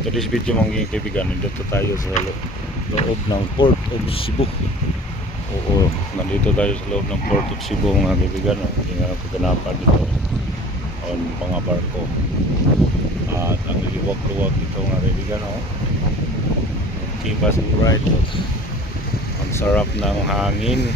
Today's video mga kaibigan, nandito tayo sa loob ng Port of Cebu. Oo, nandito tayo sa loob ng Port of Cebu mga kaibigan. Tingnan ang kaganapan dito on mga barko. At ang liwag-luwag dito mga kaibigan. Keep us right. Ang sarap ng hangin.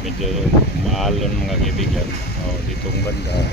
Medyo maalon mga kaibigan. Ditong banda.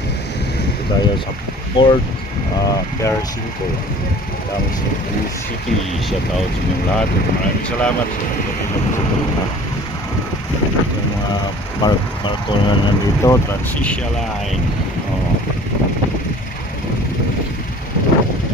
Dito tayo sa Port Pier 5 ng Cebu City. Shout out sa inyong lahat. Maraming salamat sa yung mga barko na nandito. Transisia Line.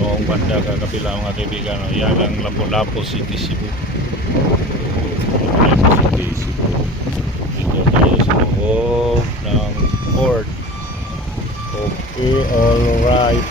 Noong banda kakabila mga kaibigan, yan ang Lapu-Lapu City, Cebu. City, Cebu. Dito tayo sa loob ng port. Okay, alright.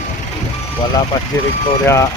Wala pa si Victoria.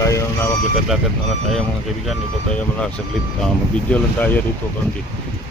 Tayo na maglakad-lakad na tayo mga kaibigan. Dito tayo muna saglit. Mag-video lang tayo dito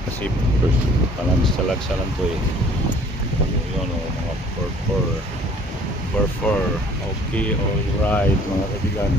kasi first parang salagsa lang to yun mga 4-4. Okay, alright mga kaibigan.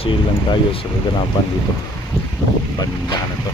Chill lang tayo sa kaganapan dito. Panindahan na to.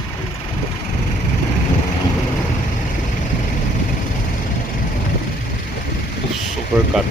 Supercut.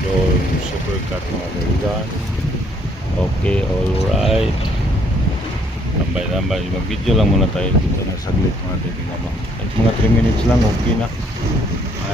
Doon supercut mga kaibigan. Okay, alright. Tambay-tambay. Mag-video lang muna tayo dito na saglit mga kaibigan. At mga 3 minutes lang, okay na.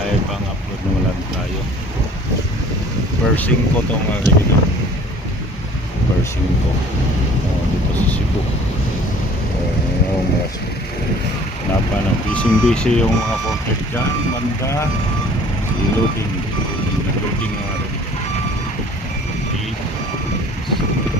Ay pang-upload naman lang tayo. Versing ko to mga kaibigan. Versing ko. Dito sa Cebu. Napa na busy yung mga forklift dyan. Banda. Loading mga kaibigan. Okay.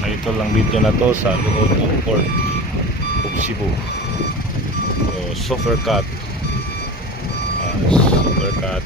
Title lang video na to sa loob ng Port of Cebu. Supercut. Supercut.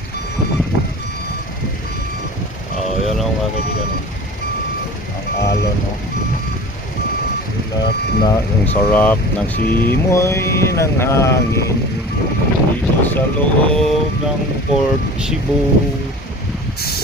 Yan ang mga kaibigan. Ang alon ang sarap ng simoy ng hangin dito sa loob ng Port Cebu.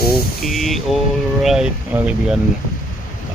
Okay, alright mga kaibigan.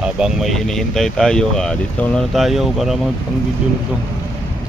Habang may hinihintay tayo, dito na tayo para magpang-video nito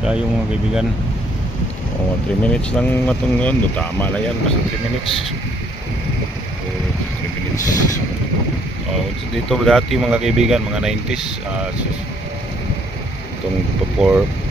tayo mga kaibigan. 3 minutes lang matong yun. Tama na yan, basta 3 minutes. 3 minutes. Dito dati mga kaibigan, mga 90s, itong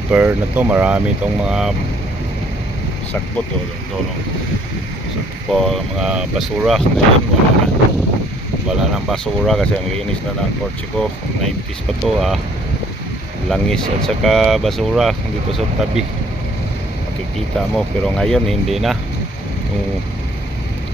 per na to, marami itong mga sakbot sakpo, mga basura. Ngayon wala nang basura kasi ang linis na ng Portugal. 90s pa to, langis at saka basura dito sa tabi makikita mo, pero ngayon hindi na.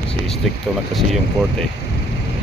Kasi stricto na kasi yung port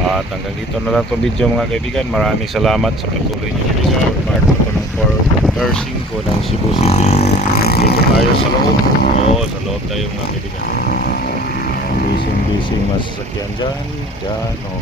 At hanggang dito na lang itong video mga kaibigan. Maraming salamat sa patuloy nyo part na ito ng Pier 5 ng Cebu City. Dito tayo sa loob. Sa loob tayo mga kaibigan. Busy masasakyan dyan.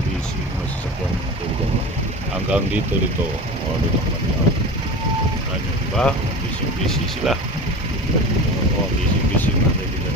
Busy masasakyan mga kaibigan. Hanggang dito. Dito diba? Busy sila. Busy mga kaibigan.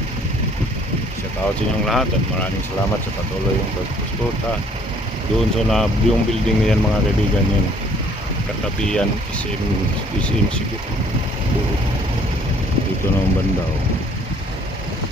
Shout out sa inyong lahat at maraming salamat sa patuloy yung pagsuporta. Doon sa yung building na yan mga kaibigan, yun katabi yan SM Cebu. Dito na ang banda.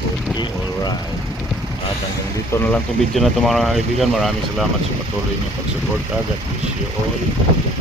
Okay, alright. At hanggang dito na lang itong video na ito mga kaibigan. Maraming salamat sa patuloy nyo pagsuporta. God bless you all.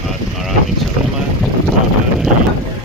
At maraming salamat. Bye-bye.